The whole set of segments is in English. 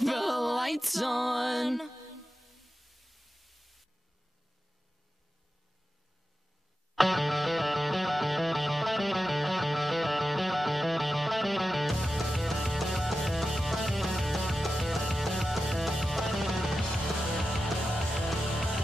the lights on.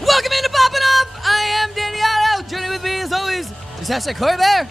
Welcome into Poppin Off. I am Danny Otto. Joining with me as always is hashtag Cori Bear.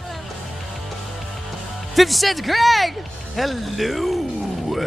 50 Cents Craig. Hello.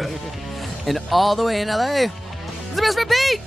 And all the way in LA is the best friend Pete.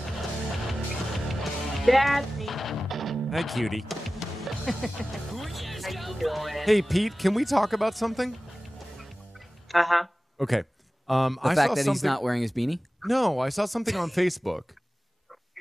That's me. Hi, cutie. How you doing? Hey, Pete, can we talk about something? Uh-huh. Okay. The I fact saw that he's something- not wearing his beanie. No, I saw something on Facebook,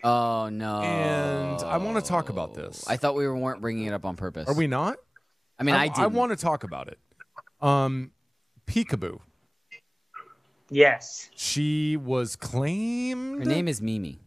Oh no! and I want to talk about this. I thought we weren't bringing it up on purpose. Are we not? I mean, I did. I want to talk about it. Peekaboo. Yes. She was claimed. Her name is Mimi.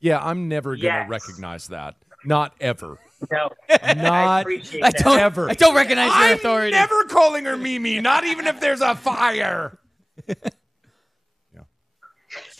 Yeah, I'm never gonna Yes. recognize that. Not ever. No. I Not appreciate I that. don't. Ever. I don't recognize your I'm authority. never calling her Mimi. Not even if there's a fire.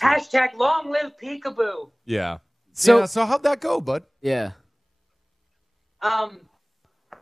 Hashtag long live peekaboo. Yeah. So- So how'd that go, bud? Yeah.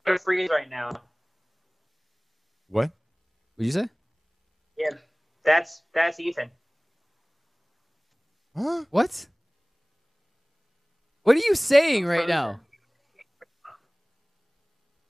They're freeze right now. What? What'd you say? Yeah. That's Ethan. Huh? What? What are you saying right now?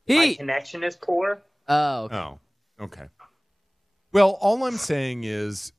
My Pete. connection is poor. Oh. Okay. Oh, okay. Well, all I'm saying is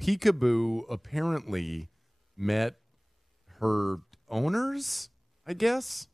Peekaboo apparently met her owners, I guess.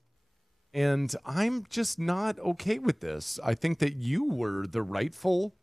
And I'm just not okay with this. I think that you were the rightful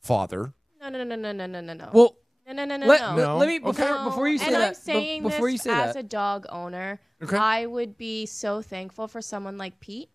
father. No. Well, No. let me Okay. before you say and that. I'm saying before this you say as that. a dog owner, Okay. I would be so thankful for someone like Pete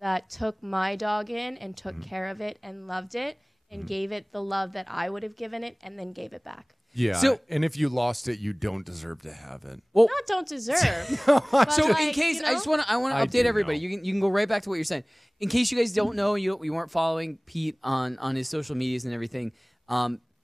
that took my dog in and Mm-hmm. took care of it and loved it and gave it the love that I would have given it and then gave it back. Yeah. So- and if you lost it, you don't deserve to have it. Well, Not don't deserve. but so in like, case you I know? just want to I update do everybody. know. You can go right back to what you're saying. In case you guys don't know, you weren't following Pete on his social medias and everything.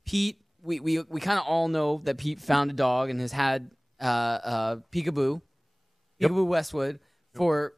Pete, we kind of all know that Pete found a dog and has had Peekaboo Westwood for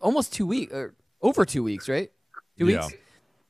almost 2 weeks or over 2 weeks, right? 2 Yeah. weeks.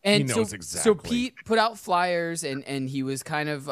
And He knows so exactly. Pete put out flyers and he was kind of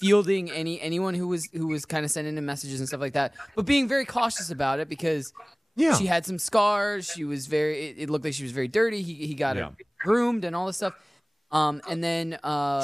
fielding anyone who was kind of sending him messages and stuff like that, but being very cautious about it because Yeah. she had some scars. She was it looked like she was very dirty. He got her groomed and all this stuff. And then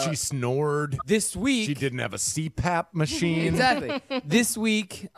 She snored. this week She didn't have a CPAP machine. exactly this week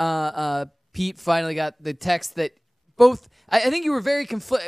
Pete finally got the text that both I think you were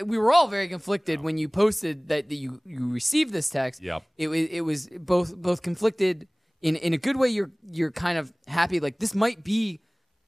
we were all very conflicted when you posted that you received this text. Yep. It was both conflicted in a good way. You're kind of happy like this might be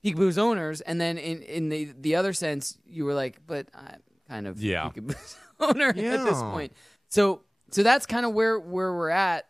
Peekaboo's owners, and then in the other sense you were like, but I'm kind of Peekaboo's owner at this Yeah. point. So that's kind of where we're at.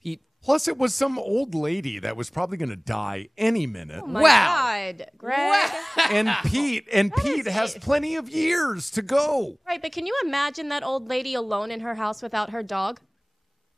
Pete. Plus, it was some old lady that was probably going to die any minute. Oh my Wow. God, Greg. And Pete is has it. plenty of years to go. Right, but can you imagine that old lady alone in her house without her dog?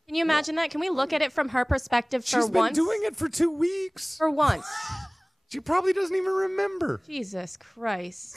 Can you imagine that? Can we look at it from her perspective for She's been once? doing it for 2 weeks. For once. She probably doesn't even remember. Jesus Christ.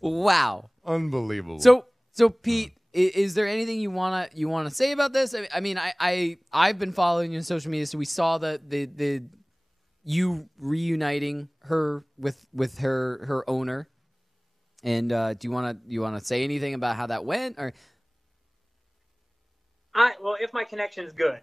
Wow. Unbelievable. So Pete, is there anything you wanna say about this? I mean, I've been following you on social media, so we saw the you reuniting her with her owner. And do you wanna say anything about how that went? Or Well, if my connection is good.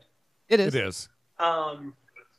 it is. it is.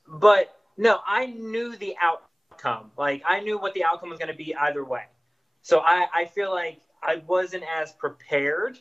But no, I knew the outcome. Like I knew what the outcome was going to be either way. So I feel like I wasn't as prepared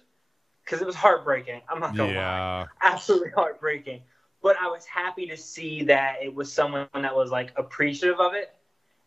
because it was heartbreaking. I'm not gonna lie, absolutely heartbreaking. But I was happy to see that it was someone that was like appreciative of it.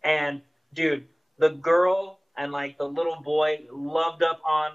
And dude, the girl and like the little boy loved up on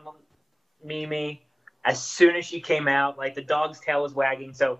Mimi as soon as she came out. Like the dog's tail was wagging. So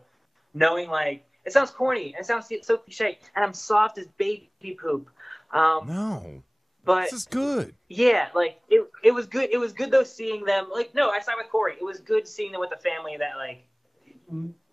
knowing like it sounds corny, it sounds so cliche, and I'm soft as baby poop. No. But This is good. yeah, like it was good. It was good though seeing them. Like no, I side with Cori. It was good seeing them with a family that like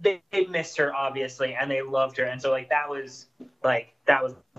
they missed her obviously, and they loved her, and so like that was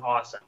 awesome.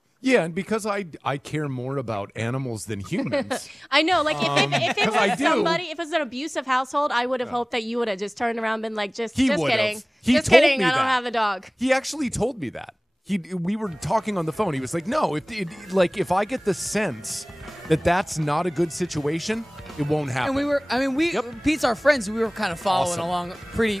Yeah, and because I care more about animals than humans. I know, like if it was somebody, if it was an abusive household, I would have hoped that you would have just turned around and been like, just He kidding. would've. He Just told kidding, me I don't that. have a dog. He actually told me that. We were talking on the phone. He was like, "No, if I get the sense that that's not a good situation, it won't happen." And Pete's our friend, so we were kind of following along pretty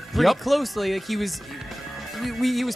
closely. Like he was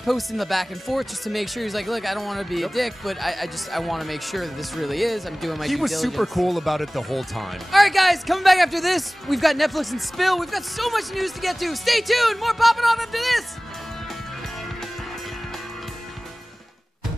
posting the back and forth just to make sure. He's like, "Look, I don't want to be a dick, but I want to make sure that this really is. I'm doing my due diligence." He was super cool about it the whole time. All right, guys, coming back after this, we've got Netflix and Spill. We've got so much news to get to. Stay tuned. More popping off after this.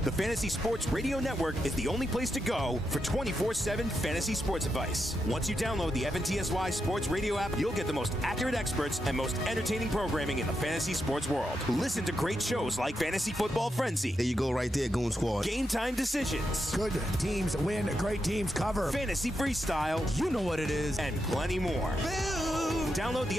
The Fantasy Sports Radio Network is the only place to go for 24/7 fantasy sports advice. Once you download the FNTSY Sports Radio app, you'll get the most accurate experts and most entertaining programming in the fantasy sports world. Listen to great shows like Fantasy Football Frenzy. There you go right there, Goon Squad. Game Time Decisions. Good teams win, great teams cover. Fantasy Freestyle. You know what it is. And plenty more. Boom! Download the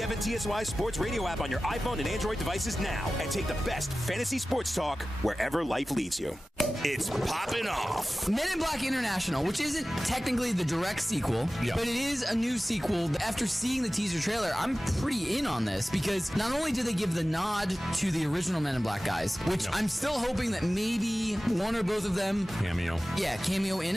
FNTSY Sports Radio app on your iPhone and Android devices now and take the best fantasy sports talk wherever life leads you. It's Poppin' Off. Men in Black International, which isn't technically the direct sequel, but it is a new sequel. After seeing the teaser trailer, I'm pretty in on this because not only do they give the nod to the original Men in Black guys, which I'm still hoping that maybe one or both of them cameo in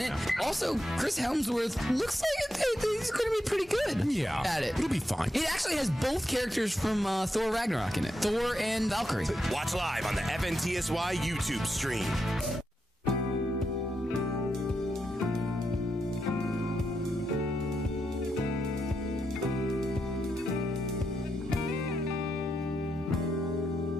it. Also, Chris Hemsworth looks like he's going to be pretty good at it. It'll be fine. It actually has both characters from Thor Ragnarok in it, Thor and Valkyrie. Watch live on the FNTSY YouTube stream.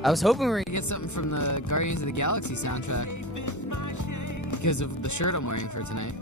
I was hoping we were going to get something from the Guardians of the Galaxy soundtrack because of the shirt I'm wearing for tonight.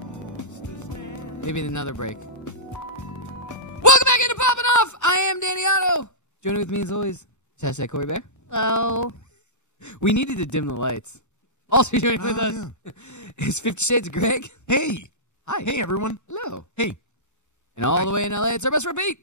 Maybe another break. Welcome back into Poppin' Off! I am Danny Otto. Joining with me as always, hashtag Cori Bear. Hello. We needed to dim the lights. Also joining with us is 50 Shades of Greg. Hey. Hi. Hey, everyone. Hello. Hey. And all the way in LA, it's our best friend Pete.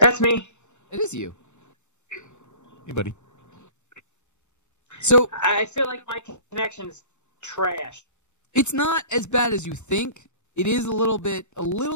That's me. It is you. Hey, buddy. So I feel like my connection's trash. it's not as bad as you think. It is a little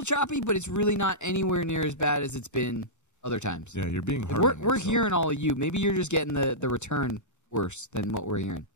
choppy, but it's really not anywhere near as bad as it's been other times. Yeah, you're being hard. We're hearing all of you. Maybe you're just getting the return worse than what we're hearing.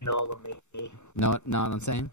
No, me. No, not what I'm saying.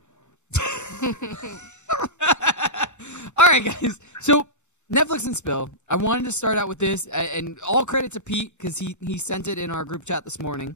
All right, guys. So Netflix and Spill. I wanted to start out with this, and all credit to Pete because he sent it in our group chat this morning.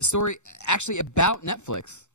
Story actually about Netflix.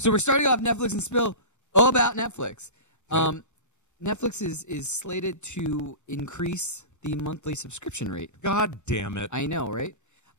So we're starting off Netflix and Spill about Netflix. Netflix is slated to increase the monthly subscription rate. God damn it. I know, right?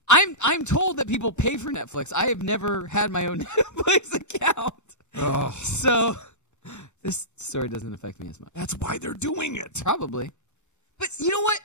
I'm told that people pay for Netflix. I have never had my own Netflix account. Oh. So this story doesn't affect me as much. That's why they're doing it. Probably. But you know what?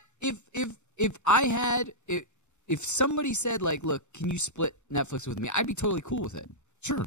If somebody said, like, look, can you split Netflix with me? I'd be totally cool with it. Sure.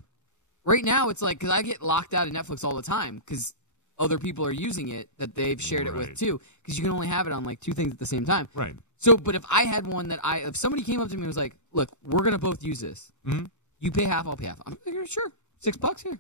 Right now, it's like, because I get locked out of Netflix all the time because other people are using it that they've shared it with too. Because you can only have it on like two things at the same time. Right. So, but if I had one that if somebody came up to me and was like, look, we're going to both use this. Mm-hmm. You pay half, I'll pay half. I'm like, sure. $6 here.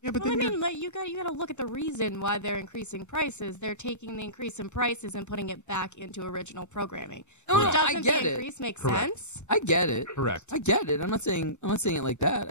Yeah, but Well, I mean, like you got to look at the reason why they're increasing prices. They're taking the increase in prices and putting it back into original programming. No, Doesn't I get the it. increase make Correct. sense? I get it. Correct. I get it. I'm not saying it like that.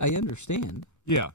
I understand. Yeah.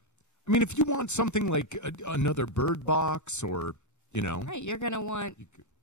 I mean, if you want something like another Bird Box or, Right, you're gonna want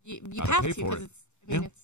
you gotta have pay to for because it. it's.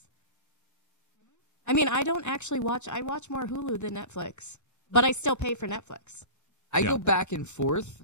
I mean, I don't actually watch. I watch more Hulu than Netflix, but I still pay for Netflix. I go back and forth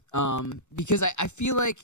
because I feel like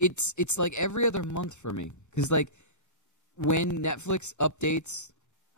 it's like every other month for me because like when Netflix updates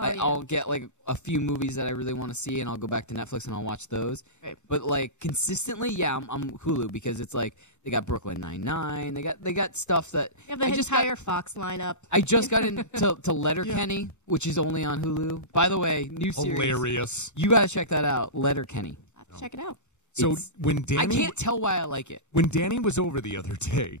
I'll get like a few movies that I really want to see, and I'll go back to Netflix and I'll watch those. Right. But like consistently, yeah, I'm Hulu because it's like they got Brooklyn Nine-Nine, they got stuff that Yeah, the entire Fox lineup. I just got into Letterkenny, which is only on Hulu. By the way, new series. Hilarious. You gotta check that out, Letterkenny. I'll have to check it out. So when Danny, I can't tell why I like it. when Danny was over the other day,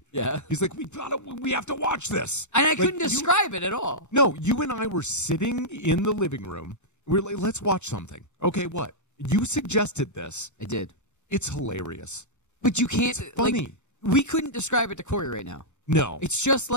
Yeah. he's like, we have to watch this. And I Like, couldn't describe it at all. No, you and I were sitting in the living room. We're like, let's watch something. Okay, what? You suggested this. I did. It's hilarious. But you can't. It's funny. Like, we couldn't describe it to Cori right now. No. It's just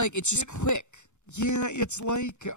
quick. Yeah, it's like,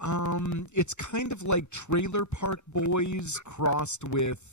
it's kind of like Trailer Park Boys crossed with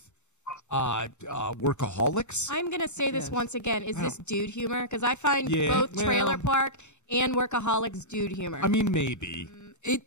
Workaholics. I'm going to say this once again. Is this dude humor? Because I find Yeah, both Trailer well- Park and Workaholics dude humor. I mean, maybe.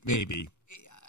Maybe.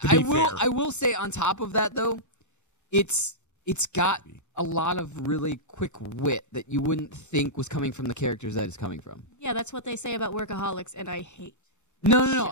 To be fair. I will say on top of that though, it's got a lot of really quick wit that you wouldn't think was coming from the characters that it's coming from. Yeah, that's what they say about Workaholics, and I hate. No.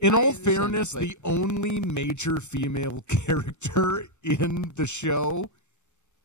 In I all understand fairness, that, but- the only major female character in the show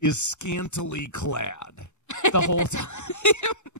is scantily clad The whole time.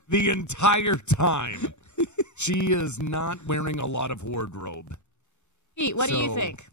the entire time. She is not wearing a lot of wardrobe. Pete, what do you So- think?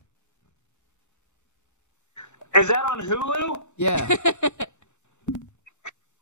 Is that on Hulu? Yeah.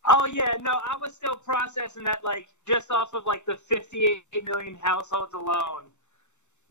Oh yeah, no, I was still processing that like just off of like the 58 million households alone.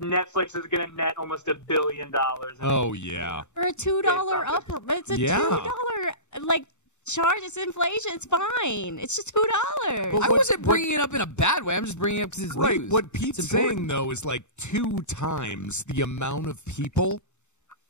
Netflix is gonna net almost $1 billion. Oh, yeah. For a $2 upper, it's a Yeah. $2 like charge. It's inflation. It's fine. It's just $2. Well, I wasn't bringing it up in a bad way. I'm just bringing it up because it's Right. news. What Pete's It's important. saying, though, is like 2 times the amount of people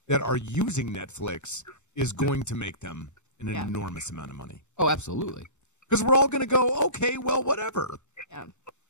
that are using Netflix is going to make them an enormous amount of money. Oh, absolutely. Because we're all going to go, okay, well, whatever. Yeah.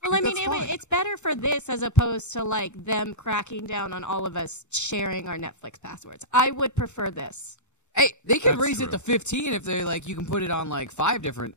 Well, I mean, That's fine. it's better for this as opposed to like them cracking down on all of us sharing our Netflix passwords. I would prefer this. Hey, they can That's raise true. it to 15 if they like. You can put it on like 5 different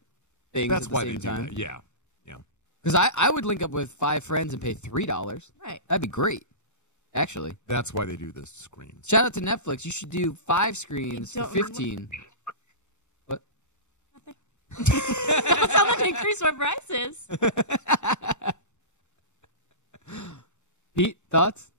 things That's at the why same they do time. that. Yeah. Yeah. Because I would link up with 5 friends and pay $3. Right. That'd be great. Actually, That's why they do the screens. shout out to Netflix. You should do 5 screens for Don't- 15. What? Someone can increase our prices. Pete, thoughts?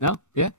No? Yeah?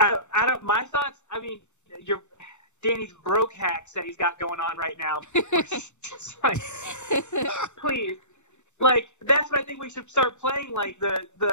I don't. My thoughts. I mean, Danny's broke hacks that he's got going on right now. Just like, please, like that's what I think we should start playing, like the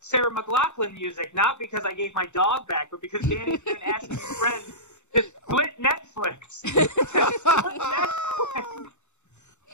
Sarah McLachlan music, not because I gave my dog back, but because Danny's been asking his friends to split Netflix.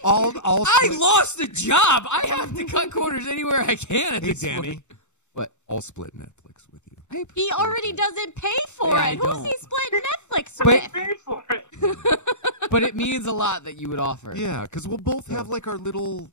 I lost a job. I have to cut corners anywhere I can at Hey, this Danny. point. What? I'll split Netflix with you. He already doesn't pay for Yeah, I it. Who's don't. he split Netflix But- with? Pay for it. But it means a lot that you would offer. Yeah, because we'll both have like our little,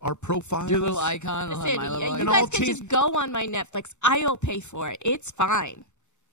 our profiles. Your little icon. I'll have Listen, my little you icon. And I'll guys can change- just go on my Netflix. I'll pay for it. It's fine.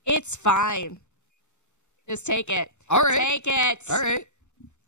It's fine. Just take it. All right. Take it. All right.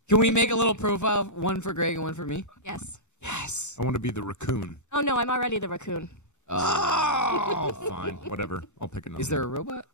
Can we make a little profile, one for Greg and one for me? Yes. Yes. I want to be the raccoon. Oh, no, I'm already the raccoon. Oh, fine. Whatever. I'll pick another. Is there a robot?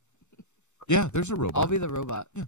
Yeah, there's a robot. I'll be the robot. Yeah.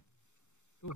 Cool.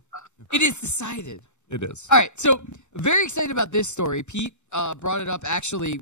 It is decided. It is. All right, so very excited about this story. Pete brought it up actually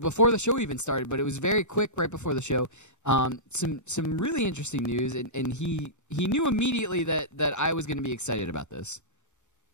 before the show even started, but it was very quick right before the show. Some really interesting news, and he knew immediately that I was going to be excited about this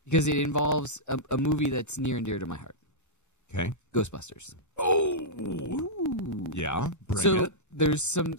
because it involves a movie that's near and dear to my heart. Okay. Ghostbusters. Oh. Yeah. Bring So it. there's some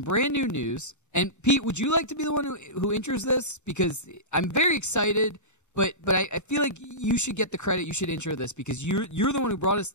brand new news. And Pete, would you like to be the one who intros this? Because I'm very excited, but I feel like you should get the credit. You should intro this because you're the one who brought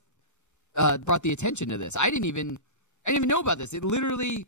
the attention to this. I didn't even know about this. It literally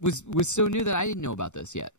was so new that I didn't know about this yet.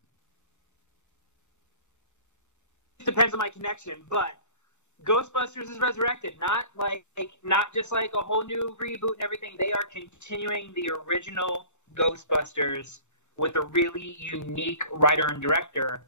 It depends on my connection, but Ghostbusters is resurrected. Not just like a whole new reboot and everything. They are continuing the original Ghostbusters with a really unique writer and director,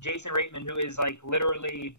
Jason Reitman, who is like literally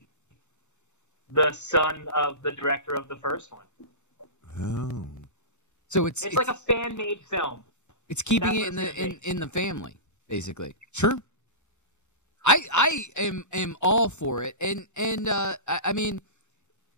the son of the director of the first one. Oh. So it's It's like a fan-made film. It's keeping it in the family, basically. Sure. I am all for it, and I mean,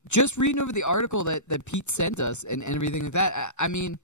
just reading over the article that Pete sent us and everything like that. I mean,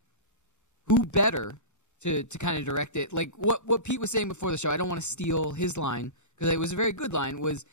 who better to kind of direct it? Like what Pete was saying before the show. I don't want to steal his line because it was a very good line. Was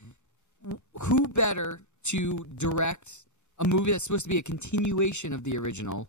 who better to direct a movie that's supposed to be a continuation of the original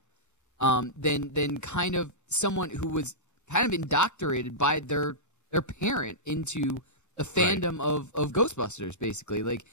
than kind of someone who was kind of indoctrinated by their parent into the fandom of Ghostbusters, basically. Like,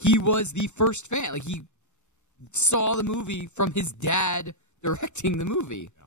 he was the first fan. Like, he saw the movie from his dad directing the movie. Yeah.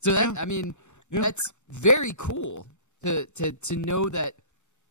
So that, I mean, that's very cool to know that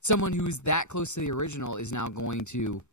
someone who is that close to the original is now going to.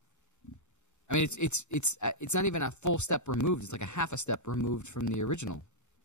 I mean, it's not even a full step removed. It's like a half a step removed from the original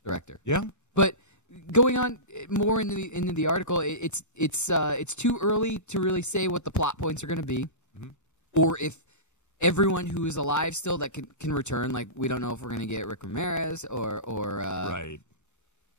director. Yeah. But going on more into the article, it's too early to really say what the plot points are going to be, or if everyone who is alive still that can return. Like, we don't know if we're going to get Rick Ramirez or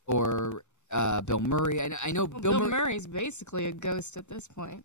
Bill Murray. I know Bill Murray's basically a ghost at this point.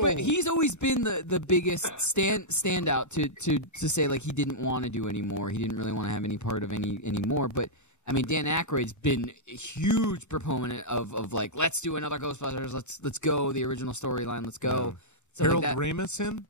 But he's always been the biggest standout to say, like, he didn't want to do anymore. He didn't really want to have any part of anymore. But I mean, Dan Aykroyd's been a huge proponent of like, let's do another Ghostbusters. Let's go the original storyline. Let's go. Yeah. Harold Ramis in?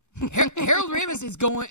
Harold Ramis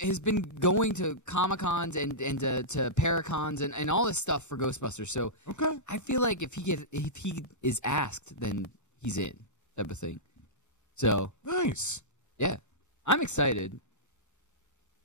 has been going to Comic-Cons and to Paracons and all this stuff for Ghostbusters. So I feel like if he is asked, then he's in, type of thing. So nice. Yeah, I'm excited.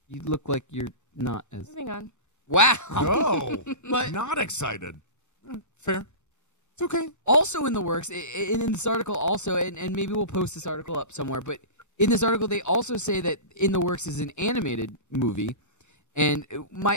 You look like you're not as. Hang on. Wow. No, but not excited. Fair. It's okay. Also in the works, in this article also, and maybe we'll post this article up somewhere, but in this article they also say that in the works is an animated movie. And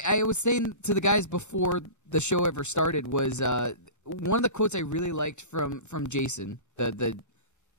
I was saying to the guys before the show ever started was one of the quotes I really liked from Jason, the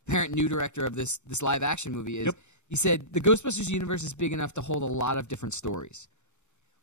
apparent new director of this live action movie, is he said, the Ghostbusters universe is big enough to hold a lot of different stories.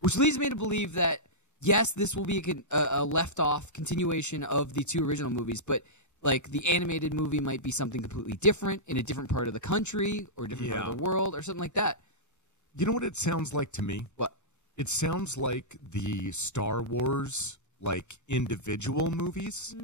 Which leads me to believe that, yes, this will be a left-off continuation of the two original movies, but like the animated movie might be something completely different in a different part of the country or a different part of the world or something like that. You know what it sounds like to me? What? It sounds like the Star Wars, like, individual movies.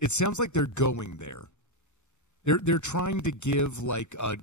It sounds like they're going there. They're trying to give, like, a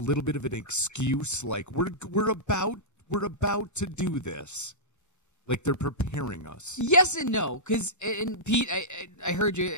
little bit of an excuse, like, we're about to do this. Like, they're preparing us. Yes and no, because, and Pete, I heard you,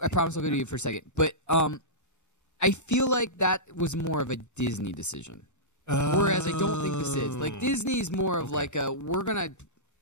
I promise I'll go to you for a second, but I feel like that was more of a Disney decision. Whereas I don't think this is. Like, Disney is more of like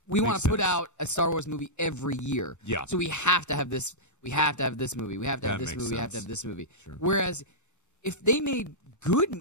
we want to put out a Star Wars movie every year. Yeah. So we have to have this, we have to have this movie, we have to have this movie, we have to have this movie. Sure. Whereas if they make good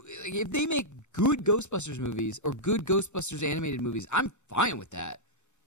Ghostbusters movies or good Ghostbusters animated movies, I'm fine with that.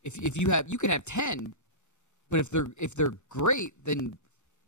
If you can have 10, but if they're great, then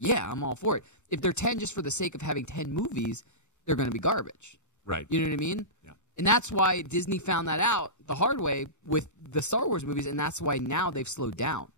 yeah, I'm all for it. If they're 10 just for the sake of having 10 movies, they're going to be garbage. Right. You know what I mean? Yeah. And that's why Disney found that out the hard way with the Star Wars movies, and that's why now they've slowed down.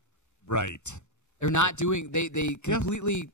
Right. They're not doing. They completely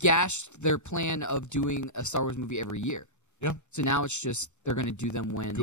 gashed their plan of doing a Star Wars movie every year. Yeah. So now it's just they're going to do them when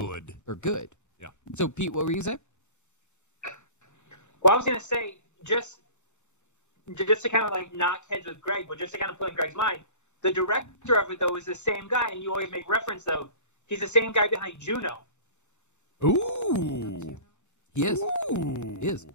they're good. Yeah. So Pete, what were you going to say? Well, I was going to say just to kind of like knock heads with Greg, but just to kind of put in Greg's mind, the director of it though is the same guy, and you always make reference though. He's the same guy behind Juno. Ooh. He is. Ooh. He is.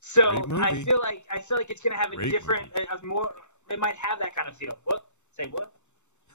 So I feel like it's going to have a Great different, more. It might have that kind of feel. What? Say what?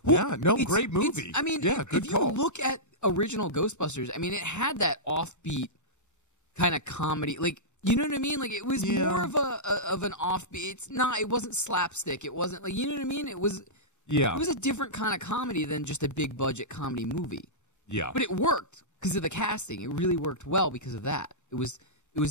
Yeah, no, great movie. I mean, yeah, good if call. you look at original Ghostbusters, I mean, it had that offbeat kind of comedy, like, you know what I mean? Like, it was more of an offbeat. It's not. It wasn't slapstick. It wasn't like, you know what I mean? It was. Yeah. It was a different kind of comedy than just a big budget comedy movie. Yeah. But it worked because of the casting. It really worked well because of that. It was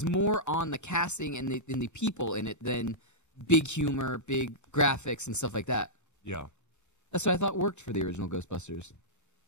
more on the casting and the people in it than big humor, big graphics, and stuff like that. Yeah. That's what I thought worked for the original Ghostbusters.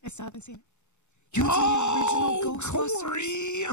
I still haven't seen it. You haven't seen the original Ghostbusters? Cori!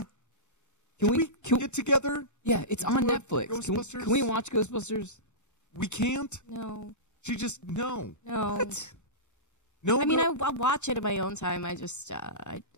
Can we get together? Yeah, it's on Netflix. Ghostbusters? Can we watch Ghostbusters? We can't. No. She just no. What? No. I mean, I'll watch it at my own time. I just,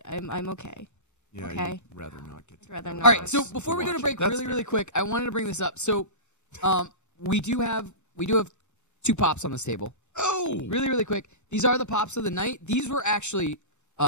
I'm okay. Yeah, okay. You'd rather not get together. Rather not. All right, so before we go to break, That's really, fair. really quick, I wanted to bring this up. So, we do have 2 pops on this table. Oh, Really, really quick. These are the pops of the night. These were actually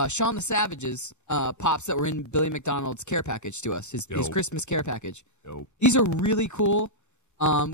Sean the Savage's pops that were in Billy McDonald's care package to us, his Christmas care package. Dope. These are really cool.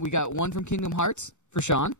We got one from Kingdom Hearts for Sean,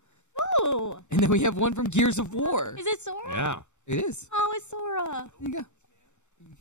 Oh, and then we have one from Gears of War. is it Sora? Yeah. It is. Oh, it's Sora. There you go.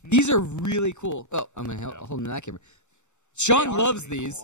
These are really cool. Oh, I'm going to hold them to that camera. Sean loves these.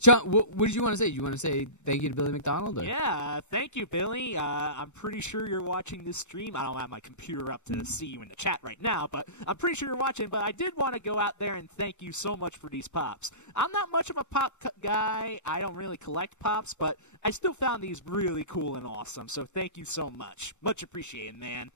Sean, what did you want to say? Do you want to say thank you to Billy McDonald? Or? Yeah, thank you, Billy. I'm pretty sure you're watching this stream. I don't have my computer up to see you in the chat right now, but I'm pretty sure you're watching. But I did want to go out there and thank you so much for these pops. I'm not much of a pop guy. I don't really collect pops, but I still found these really cool and awesome. So thank you so much. Much appreciated, man.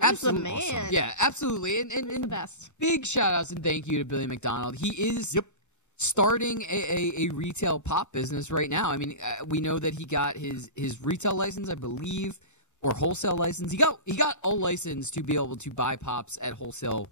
Absolutely. He's the man. Yeah, absolutely. And the best. Big shout outs and thank you to Billy McDonald. He is starting a retail pop business right now. I mean, we know that he got his retail license, I believe, or wholesale license. He got a license to be able to buy pops at wholesale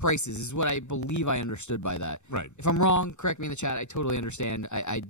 prices, is what I believe I understood by that. Right. If I'm wrong, correct me in the chat. I totally understand. I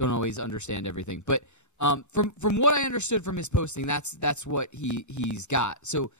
don't always understand everything. But from what I understood from his posting, that's what he's got. So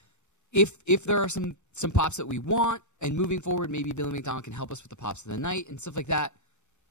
if there are some pops that we want, and moving forward, maybe Billy McDonald can help us with the pops of the night and stuff like that.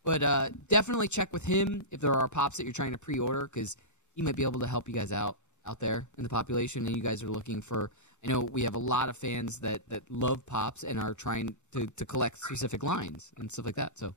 But definitely check with him if there are pops that you're trying to pre-order, because he might be able to help you guys out there in the population, and you guys are looking for. I know we have a lot of fans that love pops and are trying to collect specific lines and stuff like that. So,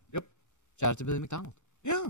shout out to Billy McDonald. Yeah.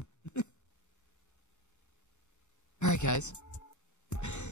All right, guys.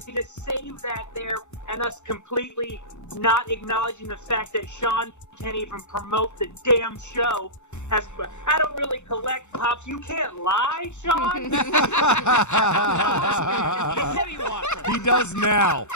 To save that there and us completely not acknowledging the fact that Sean can't even promote the damn show. I don't really collect pops. You can't lie, Sean. He does now.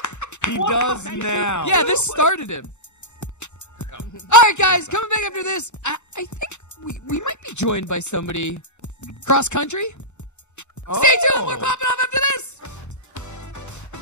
He does now. Yeah, this started him. All right, guys, coming back after this, I think we might be joined by somebody cross country. Stay tuned. We're popping off after this.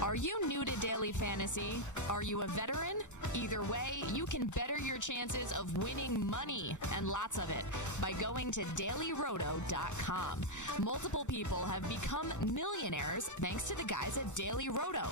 Are you new to Daily Fantasy? Are you a veteran? Either way, you can better your chances of winning money, and lots of it, by going to dailyroto.com. Multiple people have become millionaires thanks to the guys at Daily Roto.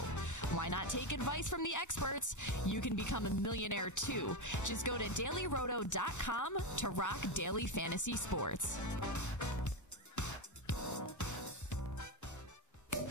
Why not take advice from the experts? You can become a millionaire too. Just go to dailyroto.com to rock daily fantasy sports.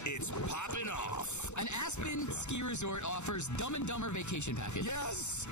It's Poppin' Off. An Aspen ski resort offers Dumb and Dumber vacation package. Yes!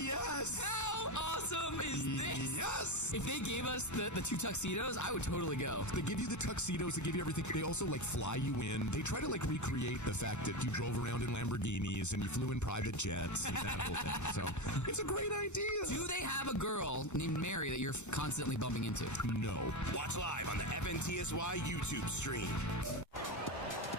Yes! How awesome is this? Yes! If they gave us the 2 tuxedos, I would totally go. They give you the tuxedos, they give you everything. They also, fly you in. They try to, recreate the fact that you drove around in Lamborghinis and you flew in private jets and that whole thing. So, it's a great idea. Do they have a girl named Mary that you're constantly bumping into? No. Watch live on the FNTSY YouTube stream.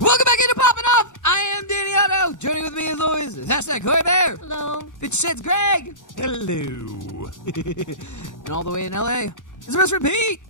Welcome back into Poppin' Off. I am Danny Otto. Joining with me as always is hashtag Corey Bear. Hello. Bitch says Greg. Hello. And all the way in LA is Mr. Pete.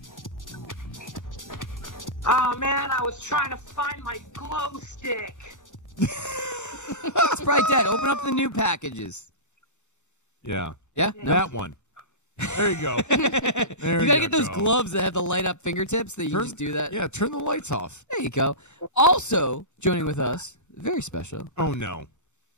Oh man, I was trying to find my glow stick. It's probably dead. Open up the new packages. Yeah. Yeah? That one. There you go. There You gotta get those go. gloves that have the light up fingertips that you just do that. Yeah, turn the lights off. There you go. Also, joining with us, very special, Oh, no.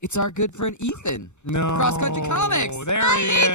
it's our good friend Ethan. No. Cross Country Comics. There he is.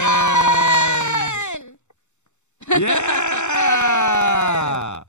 Yeah.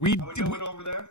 We doing over there?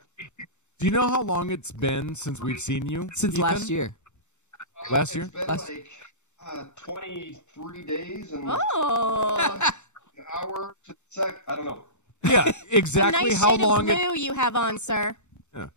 Do you know how long it's been since we've seen you? Since Ethan? last year. Last year? It's been Last- 23 days and Oh. an hour to sec. I don't know. Yeah, exactly Nice how shade long of it. blue you have on, sir. Yeah.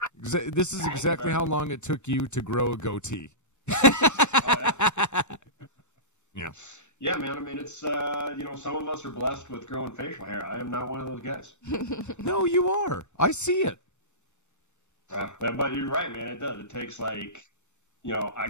This is exactly how long it took you to grow a goatee. Yeah. Yeah, man. I mean, it's some of us are blessed with growing facial hair. I am not one of those guys. No, you are. I see it. But you're right, man. It does. It takes I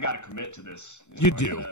got to commit to this. You do.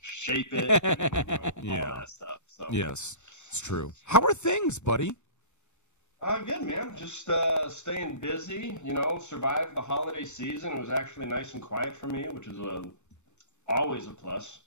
Shape it. And, all that stuff. So. Yes, it's true. How are things, buddy? Good, man. Just staying busy. Survived the holiday season. It was actually nice and quiet for me, which is always a plus.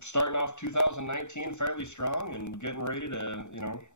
Starting off 2019 fairly strong and getting ready to,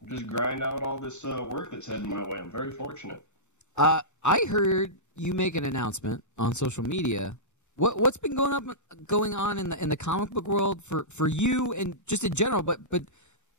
just grind out all this work that's heading my way. I'm very fortunate. I heard you make an announcement on social media. What's been going on in the comic book world for you and just in general, but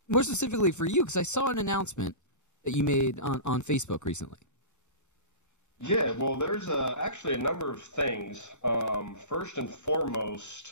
more specifically for you, because I saw an announcement that you made on Facebook recently. Yeah, well, there's actually a number of things. First and foremost,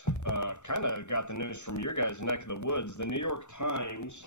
kind of got the news from your guys' neck of the woods. The New York Times,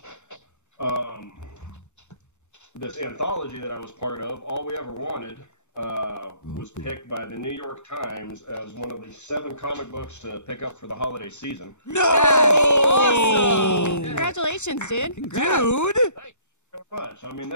this anthology that I was part of, All We Ever Wanted, was picked by the New York Times as one of the 7 comic books to pick up for the holiday season. No! Awesome. Congratulations, dude. Dude! Thank you very much. I mean,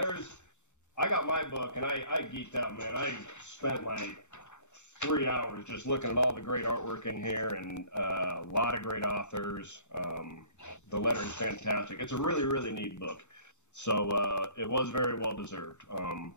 I got my book, and I geeked out, man. I spent 3 hours just looking at all the great artwork in here and a lot of great authors. The lettering's fantastic. It's a really, really neat book. So it was very well deserved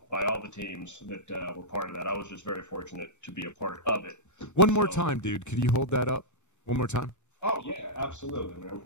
by all the teams that were part of that. I was just very fortunate to be a part of it. One more time, dude. Could you hold that up? One more time? Oh, yeah, absolutely, man.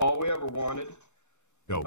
All We Ever Wanted. Go.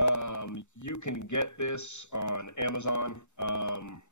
You can get this on Amazon.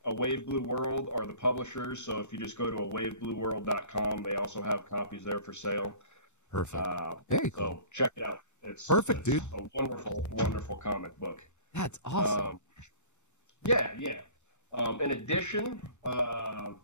A Wave Blue World are the publishers, so if you just go to awaveblueworld.com, they also have copies there for sale. Perfect. Very cool. So check it out. It's perfect, dude. A wonderful, wonderful comic book. That's awesome. Yeah. In addition, a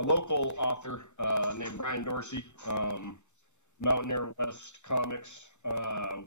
local author named Brian Dorsey, Mountaineer West Comics,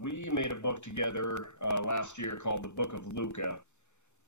we made a book together last year called The Book of Luca,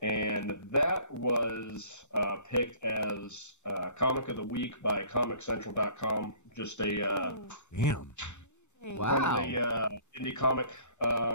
and that was picked as Comic of the Week by ComicCentral.com. Just a damn. Wow. Indie comic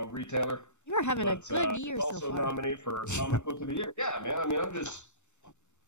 retailer. You are having a good year so far. Also nominated for Comic Book of the Year. Yeah, man. I mean, I'm just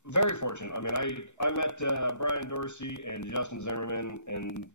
very fortunate. I mean, I met Brian Dorsey and Justin Zimmerman, and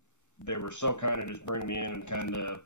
they were so kind of just bring me in and kind of,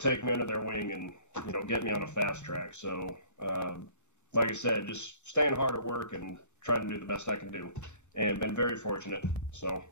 take me under their wing and, get me on a fast track. So, like I said, just staying hard at work and trying to do the best I can do, and been very fortunate. So.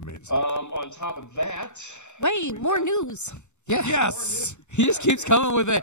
Amazing. On top of that... Wait, more news. Yeah. Yes! He just keeps coming with it.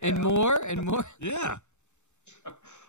And more and more. Yeah.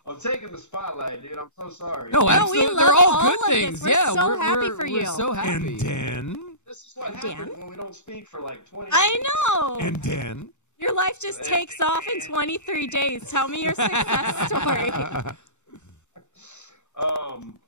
I'm taking the spotlight, dude. I'm so sorry. No, we love they're all all good of things. this. Yeah, we're so happy for you. We're so happy. And then... This is what happens when we don't speak for 20 I know! And then... Your life just takes off in 23 days. Tell me your success story.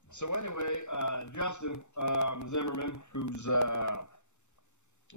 So anyway, Justin Zimmerman, who's a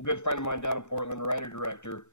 good friend of mine down in Portland, writer-director,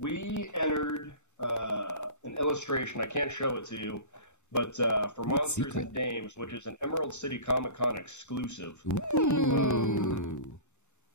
we entered an illustration. I can't show it to you, but for Monsters and Dames, which is an Emerald City Comic-Con exclusive. Ooh.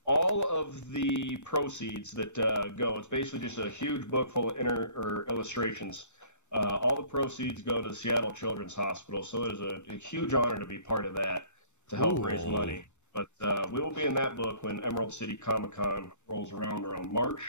All of the proceeds that go, it's basically just a huge book full of illustrations. All the proceeds go to the Seattle Children's Hospital, so it is a huge honor to be part of that, to help raise money. But we will be in that book when Emerald City Comic-Con rolls around March.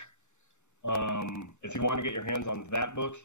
If you want to get your hands on that book,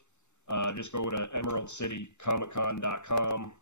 just go to emeraldcitycomiccon.com,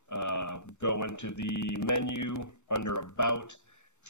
go into the menu under About,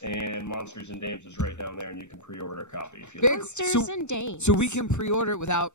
and Monsters and Dames is right down there, and you can pre-order a copy if you like. Monsters and Dames. So we can pre-order it without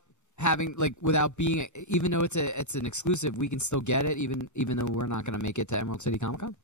being, even though it's an exclusive, we can still get it even though we're not going to make it to Emerald City Comic Con?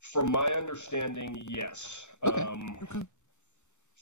From my understanding, yes. Okay.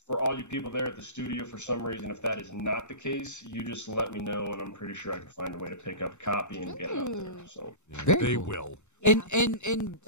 For all you people there at the studio, for some reason, if that is not the case, you just let me know, and I'm pretty sure I can find a way to pick up a copy and get it out there. So they will. And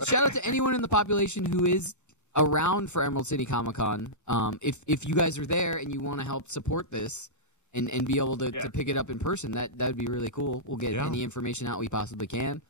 shout out to anyone in the population who is around for Emerald City Comic Con. If you guys are there and you want to help support this, and be able to pick it up in person. That would be really cool. We'll get any information out we possibly can.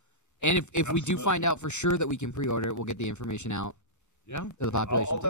And if we do find out for sure that we can pre-order it, we'll get the information out to the population.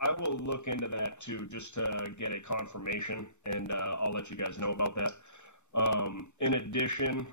I will look into that too, just to get a confirmation, and I'll let you guys know about that. In addition,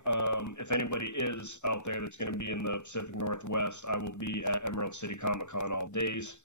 if anybody is out there that's going to be in the Pacific Northwest, I will be at Emerald City Comic Con all days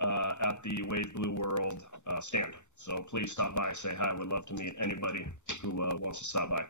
at the Wave Blue World stand. So please stop by, say hi. I would love to meet anybody who wants to stop by.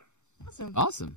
Awesome.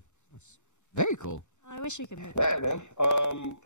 Very cool. I wish we could meet. Yeah, man.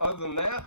Other than that,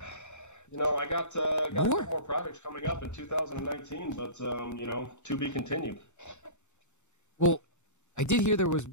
I got more projects coming up in 2019, but to be continued. Well, I did hear there was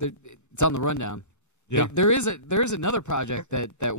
it's on the rundown. Yeah. There is another project that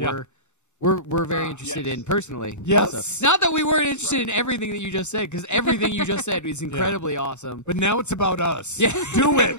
we're very interested in personally. Yes. Also. Not that we weren't interested in everything that you just said, because everything you just said is incredibly awesome. But now it's about us. Yeah. Do it.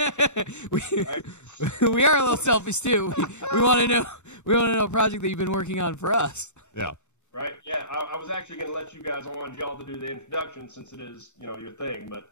we are a little selfish too. We want to know a project that you've been working on for us. Yeah. Right. Yeah. I was actually going to let you guys. I wanted y'all to do the introduction since it is your thing, but.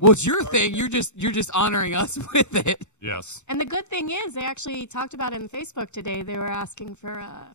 Well, it's your thing. You're just honoring us with it. Yes. And the good thing is, they actually talked about it on Facebook today. They were asking for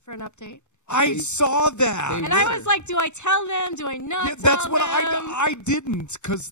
an update. I saw that. And I was like, do I tell them? Do I not tell that's them? what I didn't, because,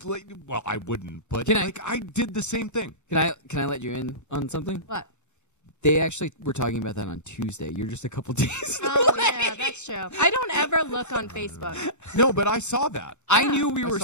I wouldn't, but I did the same thing. Can I let you in on something? What? They actually were talking about that on Tuesday. You're just a couple days Oh, yeah, that's true. I don't ever look on Facebook. No, but I saw that. I knew we were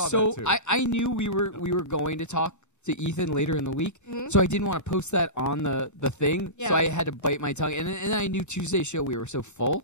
I knew we were going to talk to Ethan later in the week, so I didn't want to post that on the thing, so I had to bite my tongue. And I knew Tuesday's show we were so full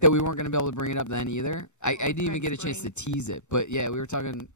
that we weren't going to be able to bring it up then either. I didn't even get a chance to tease it, but yeah, we were talking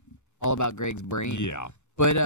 all about Greg's brain. Yeah. But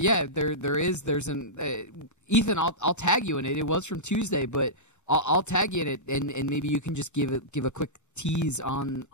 yeah, there's an Ethan. I'll tag you in it. It was from Tuesday, but I'll tag you in it, and maybe you can just give a quick tease on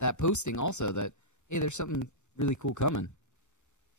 that posting also that hey, there's something really cool coming.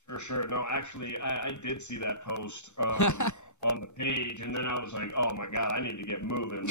For sure. No, actually, I did see that post on the page, and then I was like, oh my god, I need to get moving.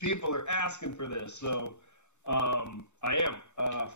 People are asking for this, so. I am.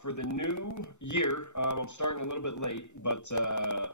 For the new year, I'm starting a little bit late, but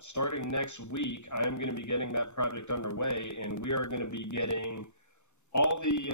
starting next week, I am going to be getting that project underway, and we are going to be getting all the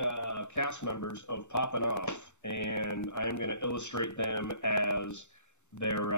cast members of Poppin Off, and I am going to illustrate them as their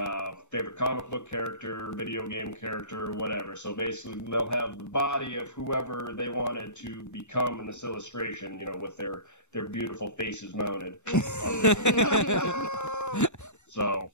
favorite comic book character, video game character, whatever. So basically, they'll have the body of whoever they wanted to become in this illustration, with their beautiful faces mounted. So,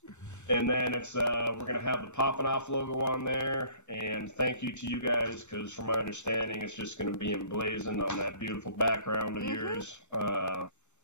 and then it's we're gonna have the Poppin Off logo on there, and thank you to you guys, because from my understanding, it's just gonna be emblazoned on that beautiful background of yours.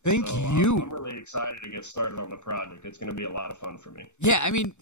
Thank you. I'm really excited to get started on the project. It's gonna be a lot of fun for me. Yeah, I mean,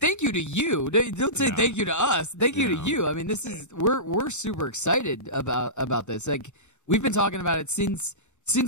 thank you to you. Don't say thank you to us. Thank you to you. I mean, we're super excited about this. Like, we've been talking about it since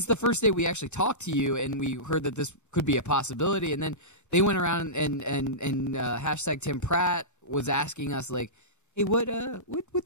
the first day we actually talked to you, and we heard that this could be a possibility, and then they went around and hashtag Tim Pratt was asking us, like, hey, what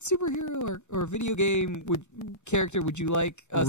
superhero or video game character would you like us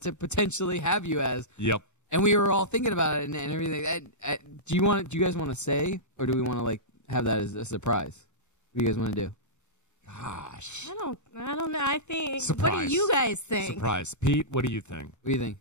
to potentially have you as? Yep. And we were all thinking about it and everything. Do you guys want to say, or do we want to like have that as a surprise? What do you guys want to do? Gosh. I don't know. I think. Surprise. What do you guys think? Surprise. Pete, what do you think? What do you think?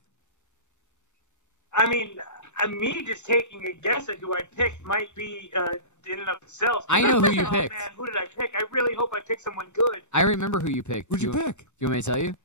I mean, me just taking a guess at who I picked might be in and of itself. I know who you picked. Man, who did I pick? I really hope I picked someone good. I remember who you picked. Who'd you pick? Do you want me to tell you?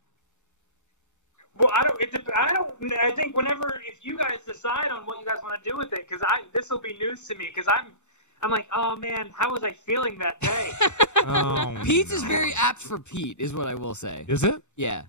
Well, I think whenever, if you guys decide on what you guys want to do with it, because this will be news to me, because I'm like, oh man, how was I feeling that day? Pete's is very apt for Pete, is what I will say. Is it? Yeah.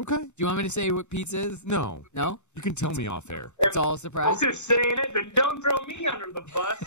Okay. Do you want me to say what Pete's is? No. No? You can tell me off air. It's all a surprise? I'm just saying it, but don't throw me under the bus.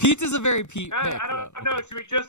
Pete's is a very Pete pick. I don't know. Should we just...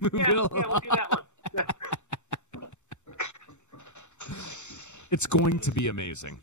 Move it along. Yeah, we'll do that one. It's going to be amazing.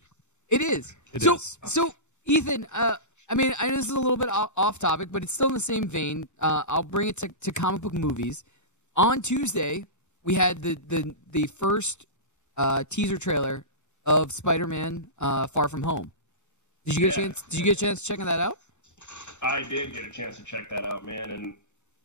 It is. It is. So, Ethan, I mean, I know this is a little bit off topic, but it's still in the same vein. I'll bring it to comic book movies. On Tuesday, we had the first teaser trailer of Spider-Man Far From Home. Did you get a chance? Did you get a chance checking that out? I did get a chance to check that out, man, and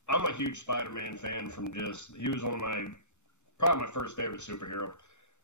I'm a huge Spider-Man fan from he was probably my first favorite superhero.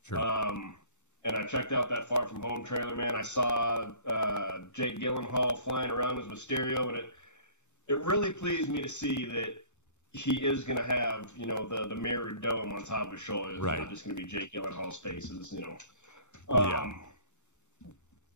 Sure. And I checked out that Far From Home trailer, man. I saw Jake Gyllenhaal flying around as Mysterio, and it really pleased me to see that he is going to have, the mirrored dome on top of his shoulders. Right. It's not just going to be Jake Gyllenhaal's faces, Yeah.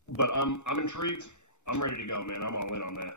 But I'm intrigued. I'm ready to go, man. I'm all in on that.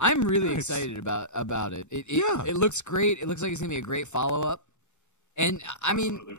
I'm really excited about it. It looks great. It looks like it's going to be a great follow-up. And, I mean, Absolutely.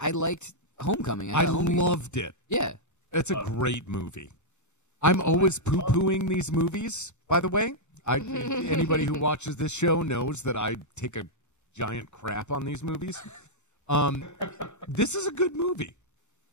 I liked Homecoming. I loved it. Yeah. It's a great movie. I'm always poo-pooing these movies, by the way. Anybody who watches this show knows that I take a giant crap on these movies. This is a good movie.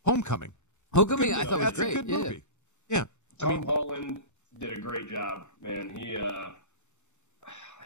Homecoming. Homecoming, I thought was That's great. a good movie. Yeah. Tom Holland did a great job, man.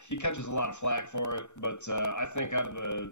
He catches a lot of flack for it, but I think out of the,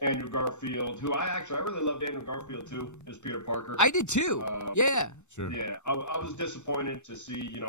Andrew Garfield, who I really loved Andrew Garfield too, as Peter Parker. I did too. Yeah. Sure. Yeah, I was disappointed to see,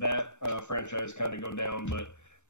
that franchise kind of go down, but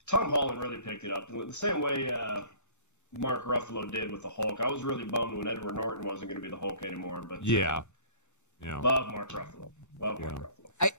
Tom Holland really picked it up. The same way Mark Ruffalo did with the Hulk. I was really bummed when Edward Norton wasn't going to be the Hulk anymore, but Yeah. love Mark Ruffalo. Mark Ruffalo.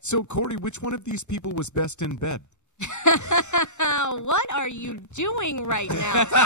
So, Cori, which one of these people was best in bed? What are you doing right now, sir?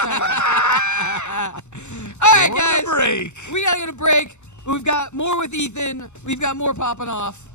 All right, guys. Break. We got to get a break. We've got more with Ethan. We've got more popping off.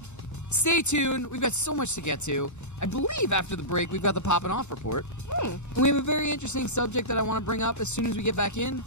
Stay tuned. We've got so much to get to. I believe after the break, we've got the Poppin' Off report. And we have a very interesting subject that I want to bring up as soon as we get back in.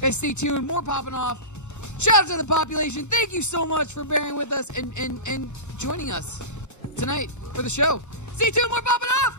Guys, stay tuned. More Poppin' Off. Shout out to the population. Thank you so much for bearing with us and joining us tonight for the show. Stay tuned. More Poppin' Off.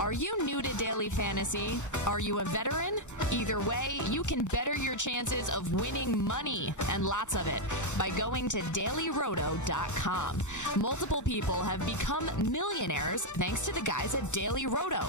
Are you new to Daily Fantasy? Are you a veteran? Either way, you can better your chances of winning money, and lots of it, by going to dailyroto.com. Multiple people have become millionaires thanks to the guys at Daily Roto.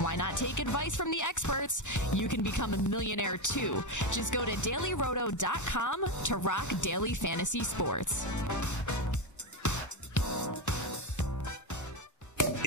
Why not take advice from the experts? You can become a millionaire too. Just go to dailyroto.com to rock daily fantasy sports.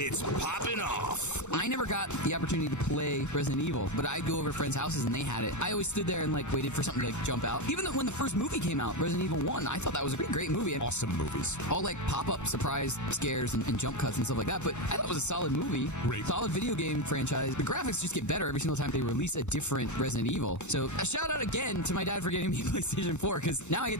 It's Poppin' Off. I never got the opportunity to play Resident Evil, but I'd go over to friends' houses and they had it. I always stood there and waited for something to jump out. Even when the first movie came out, Resident Evil 1, I thought that was a great movie. Awesome movies. All pop-up surprise scares and jump cuts and stuff like that, but I thought it was a solid movie. Great. Solid video game franchise. The graphics just get better every single time they release a different Resident Evil. So a shout out again to my dad for getting me PlayStation 4, because now I get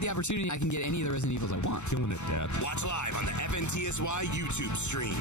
the opportunity I can get any of the Resident Evils I want. Killing it, Dad. Watch live on the FNTSY YouTube stream.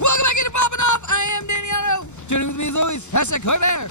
Welcome back into Poppin' Off. I am Danny Otto. Joining with me as always, hashtag Koi Bear.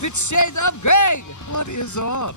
Fitz Shades of Greg. What is up?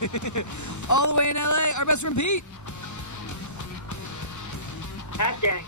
All the way in LA, our best friend Pete. Hashtag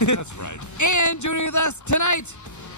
That's right. And joining with us tonight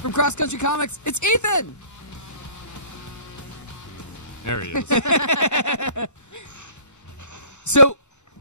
from Cross Country Comics, it's Ethan. There he is. So,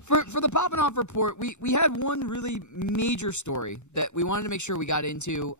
for the Poppin' Off report, we had one really major story that we wanted to make sure we got into,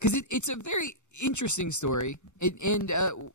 because it's a very interesting story, and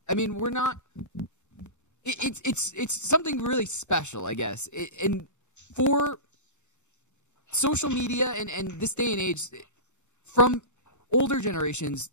I mean, we're not. It's something really special, I guess, and for social media and this day and age, from older generations,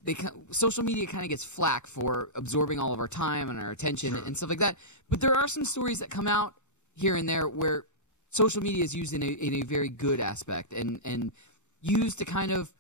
social media kind of gets flack for absorbing all of our time and our attention and stuff like that. But there are some stories that come out here and there where social media is used in a very good aspect and used to kind of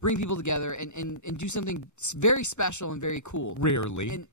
bring people together and do something very special and very cool. Rarely.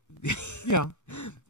Yeah.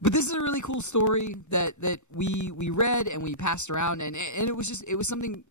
But this is a really cool story that we read and we passed around, and it was something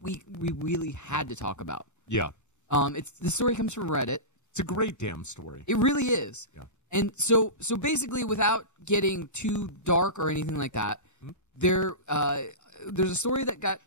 we really had to talk about. Yeah. The story comes from Reddit. It's a great damn story. It really is. Yeah. And so basically, without getting too dark or anything like that, there's a story that got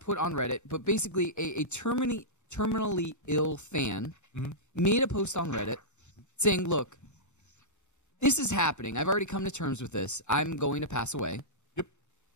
put on Reddit. But basically, a terminally ill fan made a post on Reddit saying, "Look, this is happening. I've already come to terms with this. I'm going to pass away. Yep.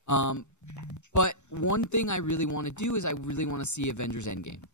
But one thing I really want to do is I really want to see Avengers Endgame.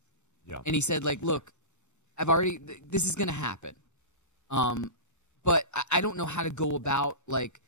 Yeah. And he said, like, look, this is going to happen. But I don't know how to go about, like,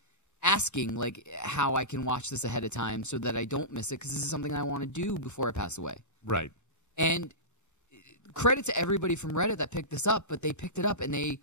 asking, like, how I can watch this ahead of time so that I don't miss it, because this is something I want to do before I pass away. Right. And credit to everybody from Reddit that picked this up, but they picked it up, and the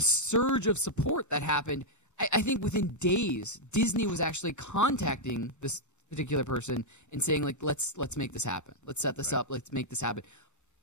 surge of support that happened, I think within days, Disney was actually contacting this particular person and saying, like, let's make this happen. Let's set this up. Let's make this happen.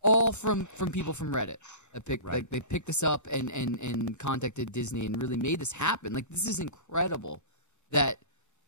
All from people from Reddit. Like, they picked this up and contacted Disney and really made this happen. Like, this is incredible that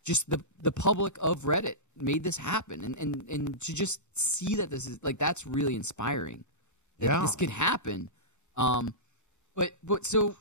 just the public of Reddit made this happen. And to just see that this is, like, that's really inspiring. That this could happen. But so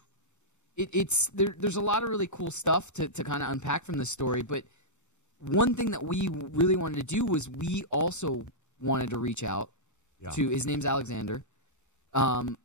there's a lot of really cool stuff to kind of unpack from this story. But one thing that we really wanted to do was we also wanted to reach out to, his name's Alexander. And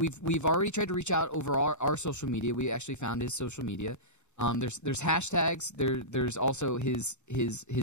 we've already tried to reach out over our social media. We actually found his social media. There's hashtags. There's also his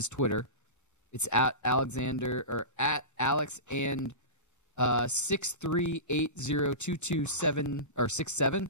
Twitter. It's at Alexander, or at Alex and 6380227 or 67.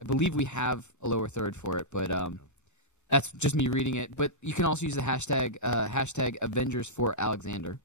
I believe we have a lower third for it, but that's just me reading it. But you can also use the hashtag Avengers for Alexander.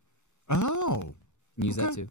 Oh, you can use that too.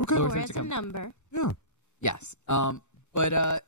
Okay, or as a number. Yeah. Yes. But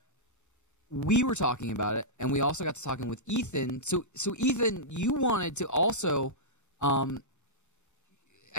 we were talking about it, and we also got to talking with Ethan. So Ethan, you wanted to also, I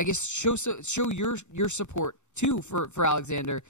guess, show your support too for Alexander.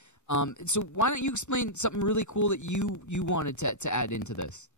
So why don't you explain something really cool that you wanted to add into this?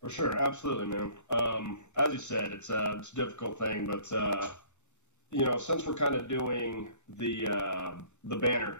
For sure, absolutely, man. As you said, it's a difficult thing, but since we're kind of doing the banner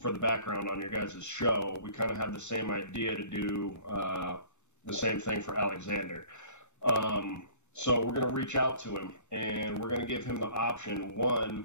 for the background on your guys' show, we kind of had the same idea to do the same thing for Alexander. So we're going to reach out to him, and we're going to give him the option. One,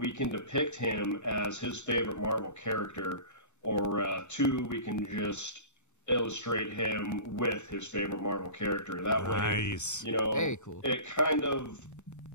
we can depict him as his favorite Marvel character, or two, we can just illustrate him with his favorite Marvel character. That way, very cool. It kind of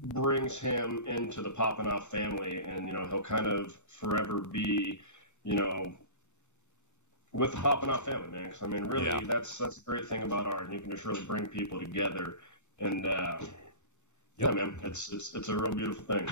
brings him into the Poppin Off family, and he'll kind of forever be, with the Poppin Off family, man. 'Cause, I mean, really, that's the great thing about art. You can just really bring people together, and man, it's a real beautiful thing.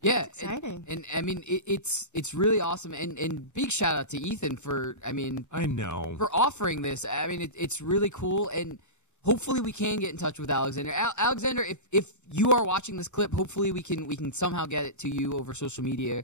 Yeah, exciting. And I mean, it's really awesome, and big shout out to Ethan for, I know, for offering this. I mean, it's really cool, and hopefully we can get in touch with Alexander. Alexander, if you are watching this clip, hopefully we can somehow get it to you over social media.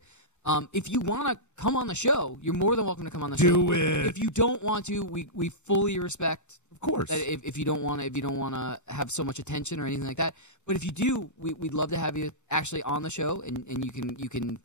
If you want to come on the show, you're more than welcome to come on the show. Do it. If you don't want to, we fully respect. Of course. If you don't want to have so much attention or anything like that. But if you do, we'd love to have you actually on the show, and you can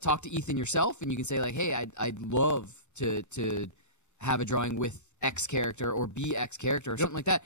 talk to Ethan yourself, and you can say, like, hey, I'd love to have a drawing with X character or be X character or something like that.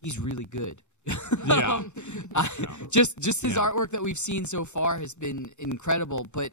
He's really good. Yeah. Just his artwork that we've seen so far has been incredible, but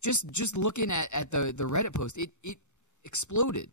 just looking at the Reddit post, it exploded.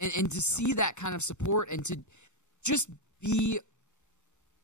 And to see that kind of support, and to just be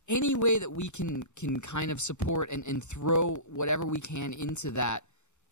any way that we can kind of support and throw whatever we can into that,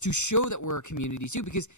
to show that we're a community too, because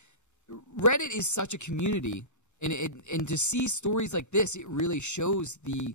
Reddit is such a community, and to see stories like this, it really shows the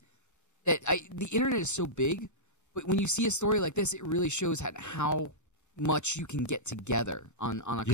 internet is so big, but when you see a story like this, it really shows how much you can get together on a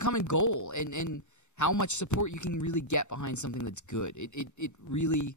common goal, and how much support you can really get behind something that's good. It really,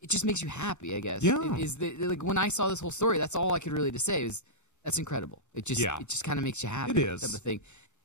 it just makes you happy, I guess. Yeah. Like, when I saw this whole story, that's all I could really to say is that's incredible. It just kind of makes you happy. It is. Type of thing.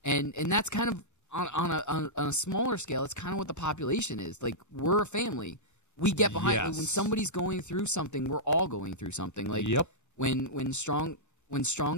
And that's kind of on a smaller scale. It's kind of what the population is. Like, we're a family. We get behind when somebody's going through something. We're all going through something. Like, when Strong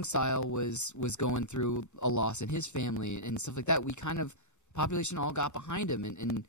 Style was going through a loss in his family and stuff like that, we kind of, population all got behind him, and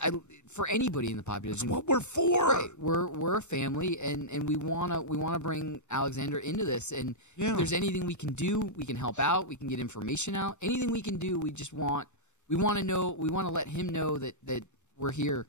I for anybody in the population, that's what we're for. Right, we're a family, and we wanna bring Alexander into this, and if there's anything we can do, we can help out, we can get information out, anything we can do, we want to let him know that we're here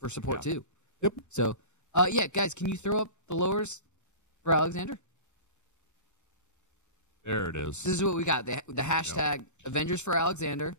for support too. Yep. So Yeah, guys, can you throw up the lowers for Alexander? There it is. This is what we got. The hashtag Avengers for Alexander,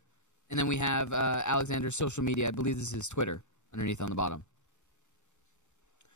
and then we have Alexander's social media. I believe this is Twitter underneath on the bottom.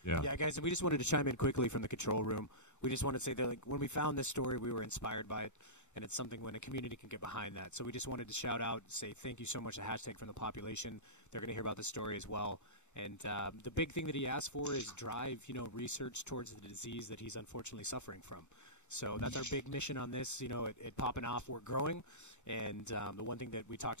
Yeah, guys, and we just wanted to chime in quickly from the control room. We just want to say that, like, when we found this story, we were inspired by it, and it's something when a community can get behind that. So we just wanted to shout out, say thank you so much to Hashtag from the population. They're going to hear about this story as well. And the big thing that he asked for is drive, research towards the disease that he's unfortunately suffering from. So that's our big mission on this. At Poppin Off, we're growing. And the one thing that we talked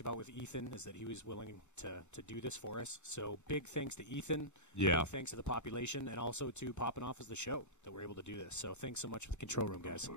about with Ethan is that he was willing to do this for us. So big thanks to Ethan. Yeah. Big thanks to the population, and also to Poppin Off as the show that we're able to do this. So thanks so much for the control room, guys.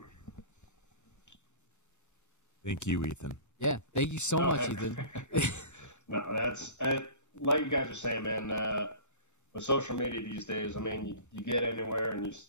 Thank you, Ethan. Yeah, thank you so much, Ethan. No, that's like you guys are saying, man. With social media these days, I mean, you get anywhere, and as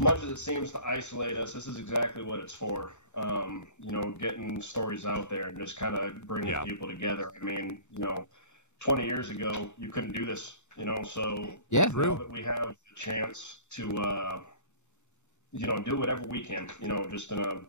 much as it seems to isolate us, this is exactly what it's for. Getting stories out there and just kind of bringing people together. I mean, 20 years ago, you couldn't do this, so yeah, now that we have the chance to, do whatever we can, just to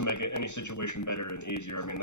make any situation better and easier. I mean,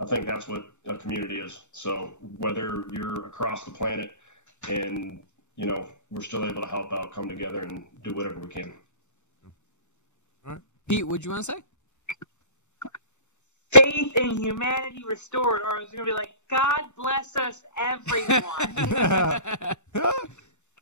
I think that's what a community is. So whether you're across the planet and, we're still able to help out, come together, and do whatever we can. All right. Pete, what'd you want to say? Faith in humanity restored, or I was going to be like, God bless us, everyone.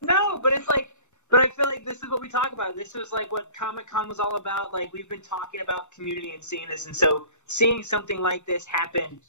No, but it's like, I feel like this is what we talk about. This was like what Comic-Con was all about. Like, we've been talking about community and seeing this, and so seeing something like this happen,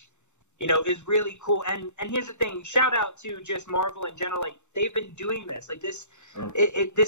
is really cool. And here's the thing, shout out to just Marvel in general. Like, they've been doing this. Like, this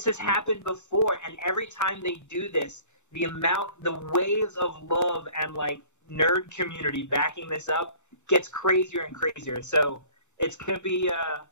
has happened before, and every time they do this, the waves of love and, like, nerd community backing this up gets crazier and crazier. So it's going to be, I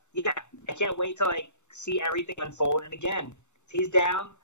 can't wait to, like, see everything unfold. And again, if he's down,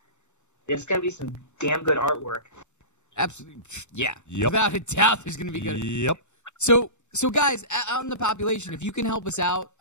there's going to be some damn good artwork. Absolutely. Yeah. Yep. Without a doubt, there's going to be good. Yep. So guys, out in the population, if you can help us out,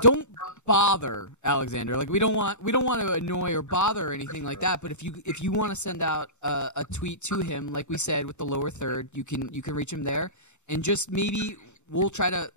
don't bother Alexander. Like, we don't want to annoy or bother or anything like that. But if you want to send out a tweet to him, like we said with the lower third, you can reach him there, and just maybe we'll try to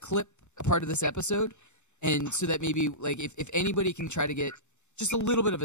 clip a part of this episode, and so that maybe, like, if anybody can try to get just a little bit of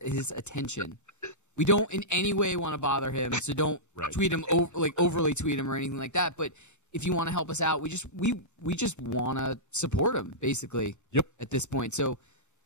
his attention. We don't in any way want to bother him, so don't tweet him overly tweet him or anything like that. But if you want to help us out, we just want to support him, basically. Yep. At this point, so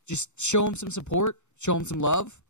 just show him some support, show him some love,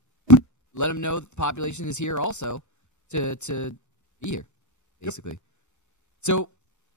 let him know that the population is here also to be here, basically. Yep. So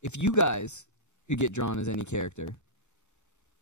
if you guys could get drawn as any character,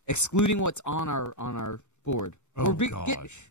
excluding what's on our board,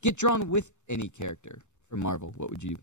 get drawn with any character from Marvel, who would you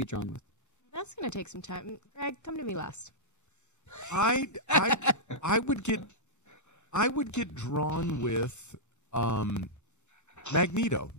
get drawn with? That's gonna take some time. Greg, come to me last. I would get drawn with Magneto.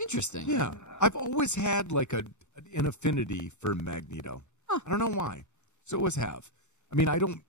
Interesting. Yeah, I've always had like an affinity for Magneto. Huh. I don't know why. So always have. I mean, I don't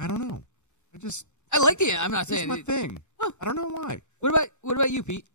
know. I like it. I'm not saying it's my thing. Huh. I don't know why. What about you, Pete?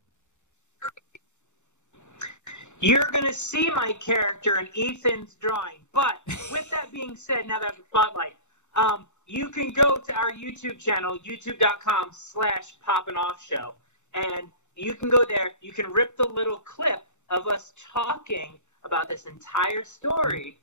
You're going to see my character in Ethan's drawing. But with that being said, now that the spotlight, you can go to our YouTube channel, youtube.com/PoppinOffShow. And you can go there. You can rip the little clip of us talking about this entire story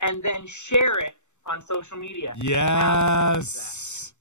and then share it on social media. Yes.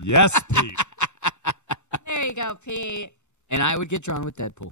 Yes, Pete. There you go, Pete. And I would get drawn with Deadpool.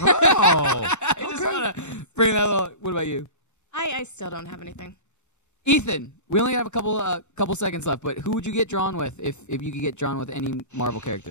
Oh, I just want to bring that along. What about you? I still don't have anything. Ethan, we only have a couple seconds left, but who would you get drawn with if you could get drawn with any Marvel character?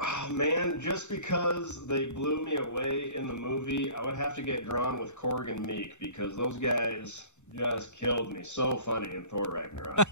Oh, man, just because they blew me away in the movie, I would have to get drawn with Korg and Meek, because those guys just killed me. So funny in Thor Ragnarok.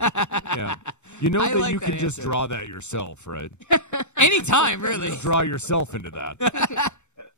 Yeah. You know that like you that can just answer. draw that yourself, right? Anytime, really. Just draw yourself into that.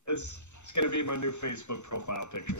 It's going to be my new Facebook profile picture.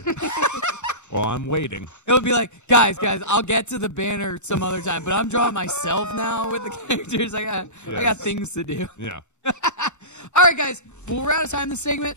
Well, I'm waiting. It would be like, guys, I'll get to the banner some other time, but I'm drawing myself now with the characters. I got things to do. Yeah. All right, guys. Well, we're out of time this segment.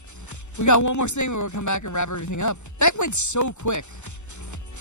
We got one more segment where we'll come back and wrap everything up. That went so quick.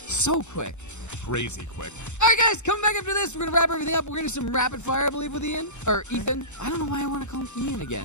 So quick. Crazy quick. All right, guys. Coming back after this, we're going to wrap everything up. We're going to do some rapid fire, I believe, with Ian. Or Ethan. I don't know why I want to call him Ian again.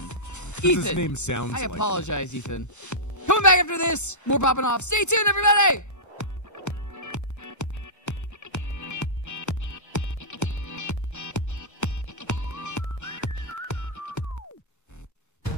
Ethan. His name sounds I like apologize, Ethan. Coming back after this, more Poppin' Off. Stay tuned, everybody.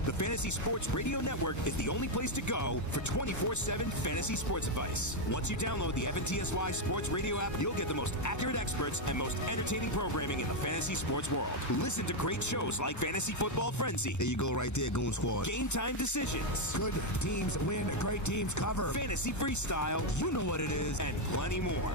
The Fantasy Sports Radio Network is the only place to go for 24/7 fantasy sports advice. Once you download the FNTSY Sports Radio app, you'll get the most accurate experts and most entertaining programming in the fantasy sports world. Listen to great shows like Fantasy Football Frenzy. There you go right there, Goon Squad. Game Time Decisions. Good teams win, great teams cover. Fantasy Freestyle. You know what it is. And plenty more.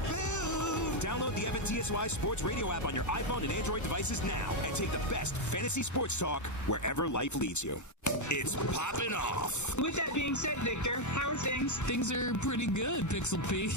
Download the FNTSY Sports Radio app on your iPhone and Android devices now and take the best fantasy sports talk wherever life leads you. It's Poppin' Off. With that being said, Victor, how are things? Things are pretty good, Pixel Pete.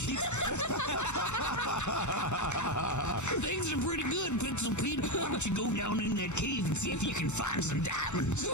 Things are pretty good, Pixel Pete. Why don't you go down in that cave and see if you can find some diamonds?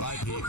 Bye, Pete.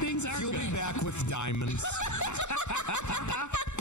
Things are You'll good. be back with diamonds.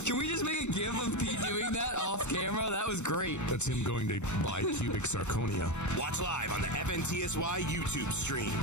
Can we just make a gif of Pete doing that off camera? That was great. That's him going to buy cubic zirconia. Watch live on the FNTSY YouTube stream.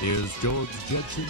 Here's George Jetson.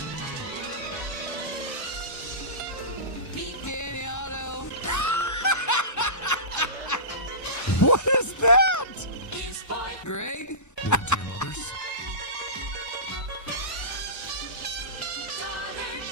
What is that? Greg? Your dear mothers.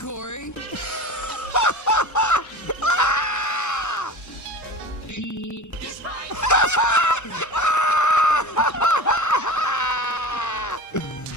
Cori?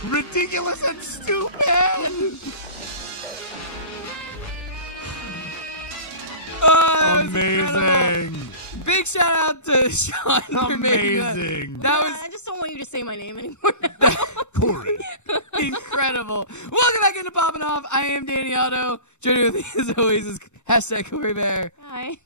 Ridiculous and stupid. Amazing. Big shout out to Sean for making that. Amazing. That was I just don't want you to say my name anymore. Corey. incredible. Welcome back into Poppin' Off. I am Danny Otto. Joining with me as always is hashtag Corey Bear. Hi.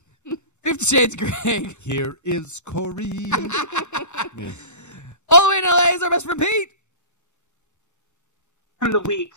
50 Shades Greg. Here is Corey. Yeah. All the way in LA is our best friend Pete. From the week.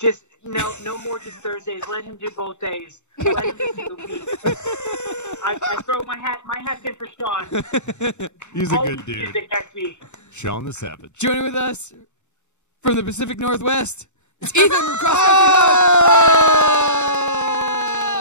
Just no more just Thursdays. Let him do both days. Let him do the week. I throw my hat's in for Sean. He's a All good the dude. music next week. Sean the Savage. Joining with us from the Pacific Northwest, it's Ethan from Cross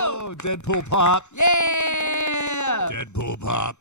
Oh, Deadpool Pop. Yeah! Deadpool Pop.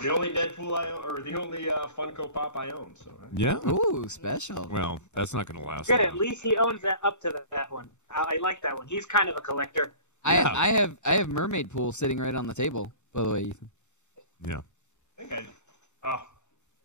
The only Deadpool I own, or the only Funko Pop I own. So Yeah. Ooh, special. Well, that's not going to last. Good. long. At least he owns that up to that one. I like that one. He's kind of a collector. I have Mermaid Pool sitting right on the table, by the way, Ethan. Yeah. Okay.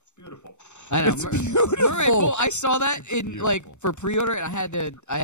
It's beautiful. I know. It's beautiful. Mermaid Pool. I saw that in Beautiful. for pre-order, and I had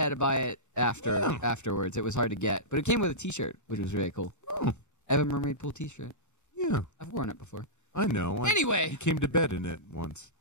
to buy it afterwards. It was hard to get, but it came with a T-shirt, which was really cool. Oh. I have a Mermaid Pool T-shirt. Yeah. I've worn it before. I know. Anyway. You came to bed in it once.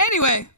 Anyway,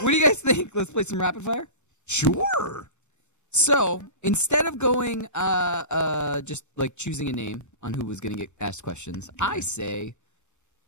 what do you guys think? Let's play some rapid fire. Sure. So instead of going just like choosing a name on who was going to get asked questions, I say,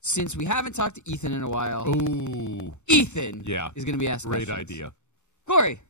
since we haven't talked to Ethan in a while, Ooh. Ethan Yeah. is going to be asked Great questions. idea. Corey,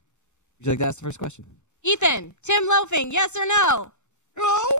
would you like to ask the first question? Ethan, Tim loafing, yes or no? No.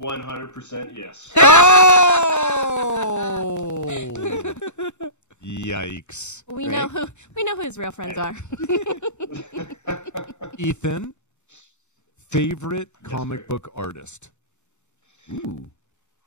100% yes. Oh! Yikes. We know who his real friends are. Ethan, favorite comic book artist? Ooh.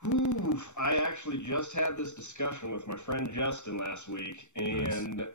Oof, I actually just had this discussion with my friend Justin last week, and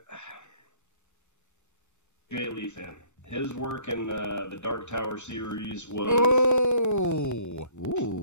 Jay Lee fan. His work in the Dark Tower series was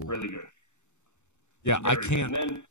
really good. Yeah, I Very can't. good. And then,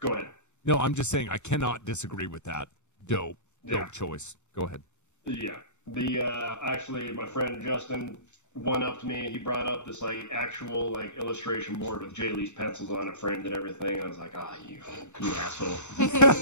go ahead. No, I'm just saying I cannot disagree with that. Dope. Yeah. Dope choice. Go ahead. Yeah. The actually, my friend Justin one-upped me. He brought up this like actual like illustration board with Jay Lee's pencils on it, framed and everything. I was like, you asshole.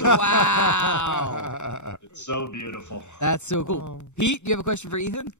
Wow. It's so beautiful. That's so cool. Pete, do you have a question for Ethan?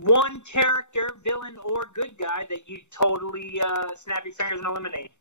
One character, villain, or good guy that you totally snap your fingers and eliminate.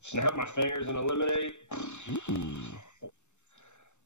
Snap my fingers and eliminate?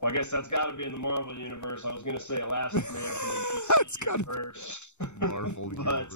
Well, I guess that's got to be in the Marvel universe. I was going to say Elastic Man from the DC universe. Marvel universe.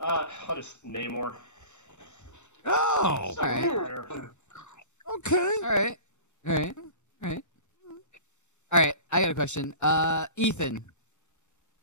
I'll just Namor. Oh! All right. Okay. All right. All right, I got a question. Ethan,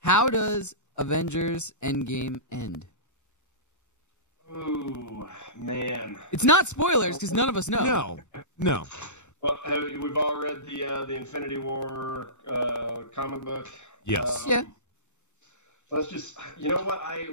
how does Avengers Endgame end? Ooh, man. It's not spoilers, because none of us know. No. Well, we've all read the Infinity War comic book. Yes. Yeah. Let's just, you know what? I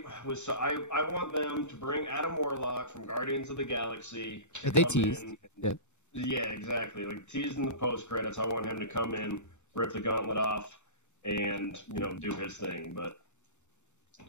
want them to bring Adam Warlock from Guardians of the Galaxy. If they teased. Yeah, exactly. Like teased in the post credits. I want him to come in, rip the gauntlet off, and do his thing. But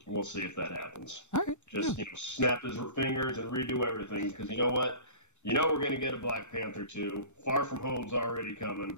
we'll see if that happens. All right. Just snap his fingers and redo everything. Because you know what? We're going to get a Black Panther 2. Far From Home's already coming.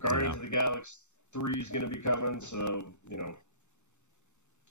Guardians of the Galaxy 3 is going to be coming. So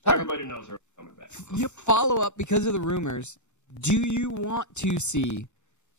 everybody knows they're coming back. Follow up, because of the rumors, do you want to see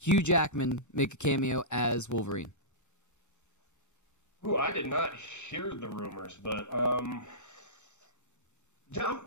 Hugh Jackman make a cameo as Wolverine? Ooh, I did not hear the rumors, but yeah,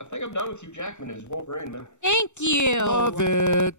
I think I'm done with Hugh Jackman as Wolverine, man. Thank you. Love it.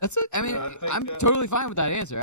That's it. I mean, I'm totally fine with that answer.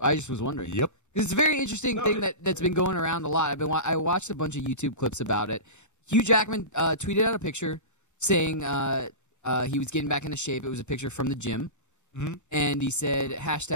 I just was wondering. Yep. It's a very interesting thing that's been going around a lot. I watched a bunch of YouTube clips about it. Hugh Jackman tweeted out a picture saying he was getting back into shape. It was a picture from the gym. Mm-hmm. And he said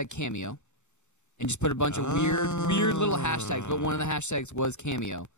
#cameo, and just put a bunch of weird little hashtags. But one of the hashtags was cameo,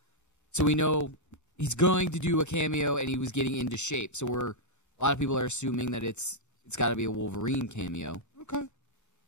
so we know he's going to do a cameo, and he was getting into shape. So a lot of people are assuming that it's got to be a Wolverine cameo. Okay.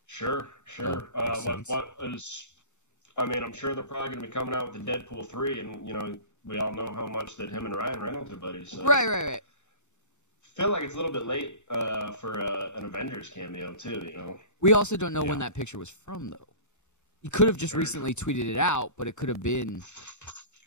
Sure. I'm sure they're probably going to be coming out with the Deadpool 3, and we all know how much that him and Ryan Reynolds are buddies. So. Right. Feel like it's a little bit late for an Avengers cameo too. We also don't know when that picture was from, though. He could have just recently tweeted it out, but it could have been.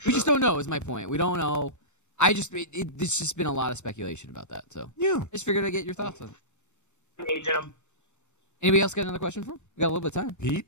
We just don't know. Is my point. We don't know. There's just been a lot of speculation about that. So yeah, just figured I'd get your thoughts on it. Hey, Jim. Anybody else got another question for him? We got a little bit of time. Pete.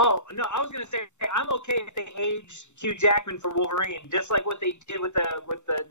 Oh, no, I was going to say, I'm okay if they age Hugh Jackman for Wolverine, just like what they did with the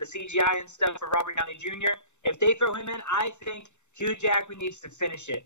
CGI and stuff for Robert Downey Jr. If they throw him in, I think Hugh Jackman needs to finish it.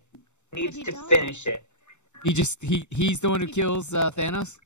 He's the one who kills Thanos?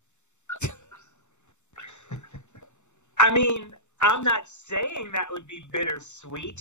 I mean, I'm not saying that would be bittersweet,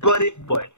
but it would.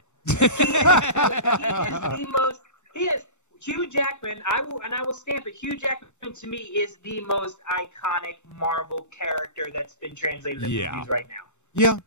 He is Hugh Jackman, I will stamp it. Hugh Jackman, to me, is the most iconic Marvel character that's been translated into movies right now. Yeah,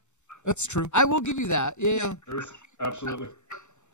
that's true. I will give you that. Yeah. Absolutely.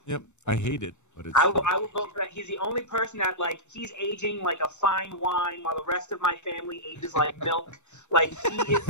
Yep. I hate it, but it's. I will vote for that. He's the only person that he's aging like a fine wine, while the rest of my family ages like milk. Like he is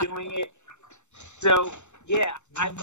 doing it. So. Yeah, I'd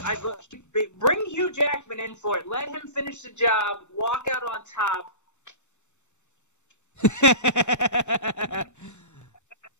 bring Hugh Jackman in for it. Let him finish the job, walk out on top.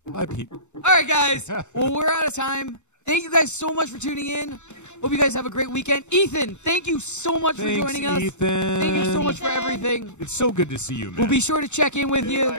Bye, Pete. All right, guys. Well, we're out of time. Thank you guys so much for tuning in. Hope you guys have a great weekend. Ethan, thank you so much for joining us. Ethan. Thank you so much for everything. It's so good to see you, man. We'll be sure to check in with you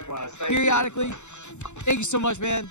periodically. Thank you so much, man.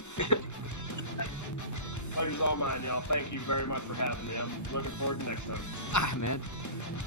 Pleasure's all mine, y'all. Thank you very much for having me. I'm looking forward to next time. Man.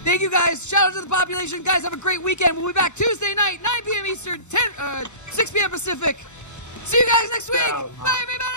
Thank you, guys. Shout out to the population. Guys, have a great weekend. We'll be back Tuesday night, 9 p.m. Eastern, 6 p.m. Pacific. See you guys next week. Bye, everybody.